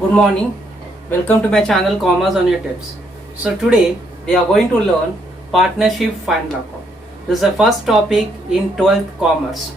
Good morning. Welcome to my channel Commerce on your tips. So today we are going to learn partnership final account. This is the first topic in 12th commerce.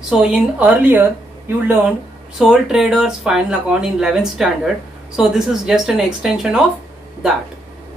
So in earlier you learned sole traders final account in 11th standard. So this is just an extension of that.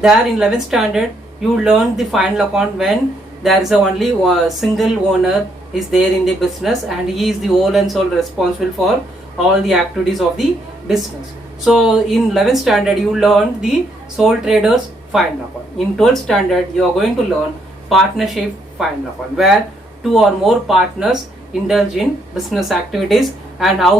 There in 11th standard you learned the final account when there is only a single owner is there in the business and he is the whole and sole responsible for all the activities of the business. So in 11th standard you learn the sole traders final account. In 12th standard you are going to learn partnership final account, where two or more partners indulge in business activities and how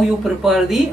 we prepare the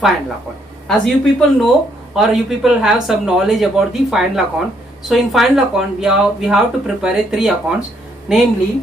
final account. As you people know, or you people have some knowledge about the final account. So in final account we have to prepare three accounts, namely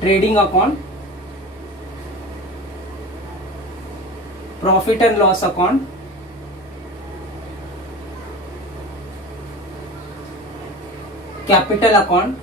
trading account, profit and loss account, capital account,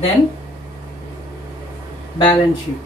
then balance sheet.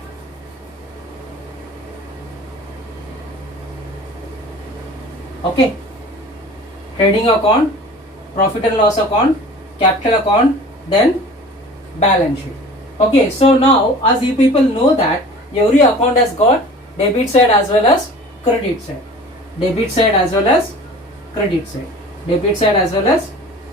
Okay, trading account, profit and loss account, capital account, then balance sheet. Okay, so now as you people know that every account has got debit side as well as credit side, debit side as well as credit side, debit side as well as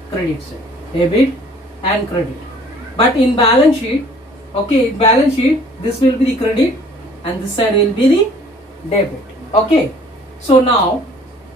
credit side, debit and credit. But in balance sheet, okay, in balance sheet this will be the credit and this side will be the debit. Okay, so now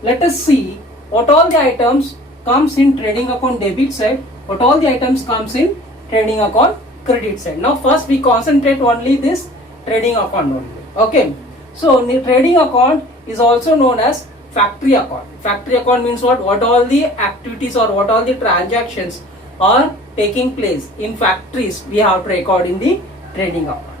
let us see what all the items comes in trading account debit side, what all the items comes in trading account credit side. Now first we concentrate only this trading account only. Okay, so the trading account is also known as factory account. Factory account means what all the activities or what all the transactions are taking place in factories we have to record in the trading account.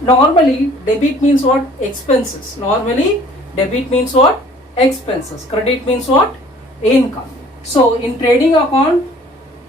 Normally debit means what? Expenses. Normally debit means what? Expenses. Credit means what? Income. So in trading account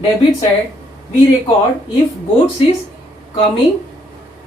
debit side we record if goods is coming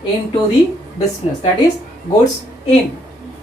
into the business, that is goods in.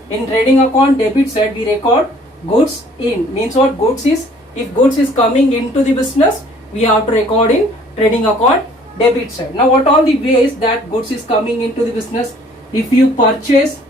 In trading account debit side we record goods in, means what? Goods is, if goods is coming into the business we have to record in trading account debit side. Now what all the ways that goods is coming into the business? If you purchase,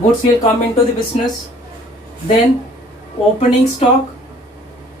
goods will come into the business. Then opening stock.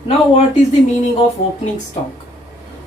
Now what is the meaning of opening stock?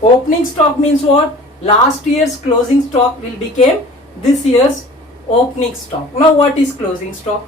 Opening stock means what? Last year's closing stock will become this year's opening stock. Now what is closing stock?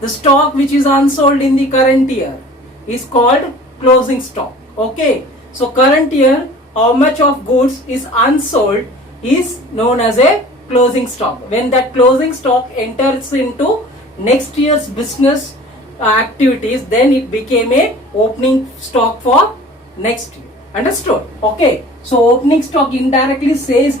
The stock which is unsold in the current year is called closing stock. Okay, so current year how much of goods is unsold is known as a closing stock. When that closing stock enters into next year's business activities, then it became a opening stock for next year. Understood? Okay, so opening stock indirectly says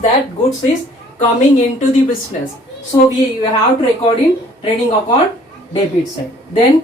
that goods is coming into the business, so we have to record in trading account debit side. Then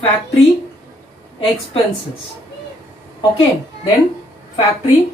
factory expenses. Okay, then factory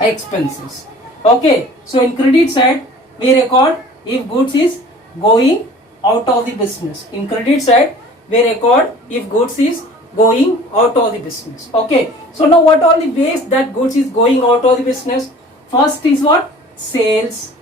expenses. Okay, so in credit side we record if goods is going out of the business. In credit side we record if goods is going out of the business. Okay, so now what all the ways that goods is going out of the business? First is what? Sales.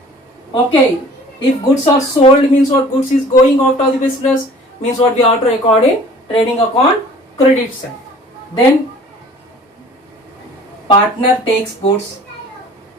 Okay, if goods are sold means what? Goods is going out of the business, means what? We have to record in trading account credit side. Then partner takes goods.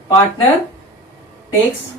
Partner takes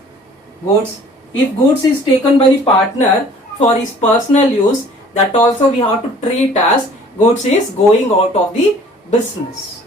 goods. If goods is taken by the partner for his personal use, that also we have to treat as goods is going out of the business.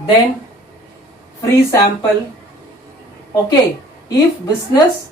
Then free sample. Okay, if business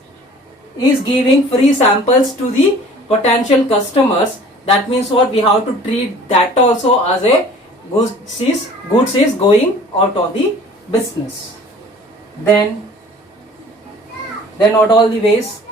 is giving free samples to the potential customers, that means what? We have to treat that also as a goods is going out of the business. Then what all the ways?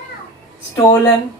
Stolen.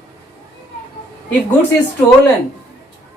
If goods is stolen,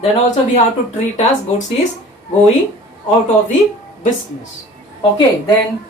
then also we have to treat as goods is going out of the business. Okay, then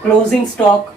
closing stock.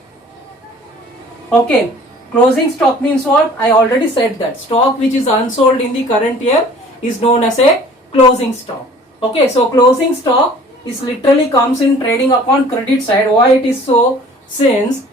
Okay, closing stock means what? I already said that stock which is unsold in the current year is known as a closing stock. Okay, so closing stock is literally comes in trading account credit side. Why it is so? Since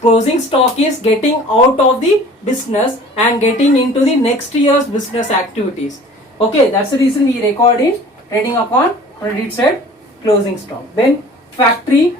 closing stock is getting out of the business and getting into the next year's business activities. Okay, that's the reason we record in trading account credit side closing stock. Then factory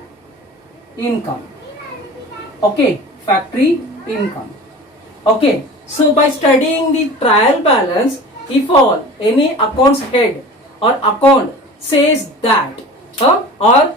income. Okay, factory income. Okay, so by studying the trial balance, if all any accounts head or account says that or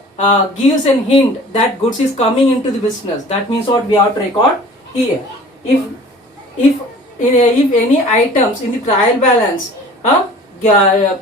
gives a hint that goods is coming into the business, that means what we have to record here. If any items in the trial balance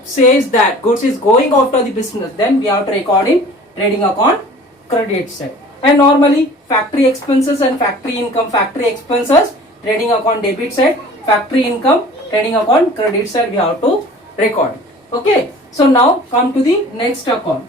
says that goods is going out of the business, then we have to record in trading account credit side. And normally factory expenses and factory income, factory expenses trading account debit side, factory income trading account credit side we have to record. Okay, so now come to the next account,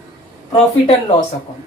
profit and loss account.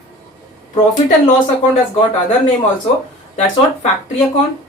Profit and loss account has got other name also, that's what factory account.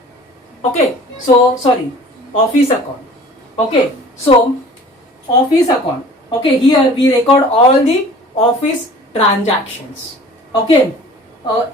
Okay, so sorry, office account. Okay, so office account. Okay, here we record all the office transactions. Okay, for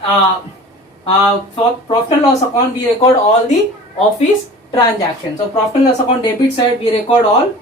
profit and loss account we record all the office transactions. So profit and loss account debit side we record all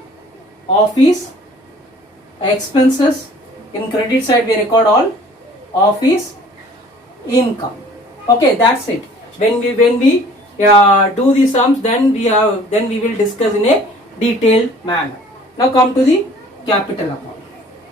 office expenses. In credit side we record all office income. Okay, that's it. When we do the sums, then we will discuss in a detailed manner. Now come to the capital account.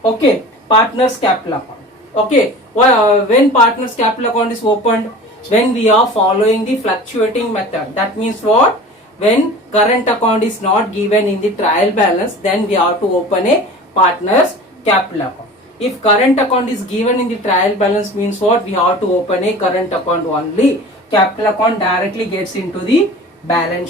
Okay, partners capital account. Okay, when partners capital account is opened, when we are following the fluctuating method, that means what? When current account is not given in the trial balance, then we have to open a partners capital account. If current account is given in the trial balance, means what? We have to open a current account only. Capital account directly gets into the balance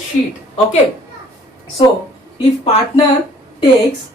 sheet. Okay, so if partner takes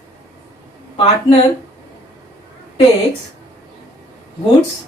goods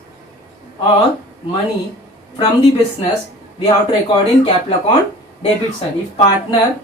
or money from the business, we have to record in capital account debit side. If partner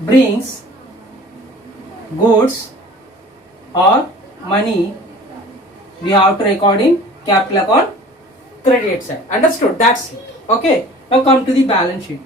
brings goods or money, we have to record in capital account credit side. Understood? That's it. Okay, now come to the balance sheet.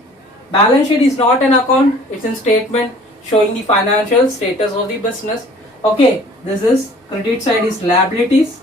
Balance sheet is not an account, it's a statement showing the financial status of the business. Okay, this is credit side is liabilities,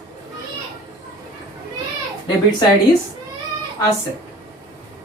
debit side is asset.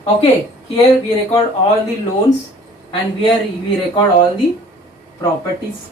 Okay, here we record all the loans and here we record all the properties.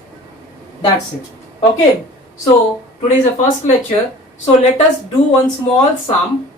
That's it. Okay, so today is the first lecture. So let us do one small sum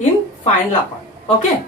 in final account. Okay.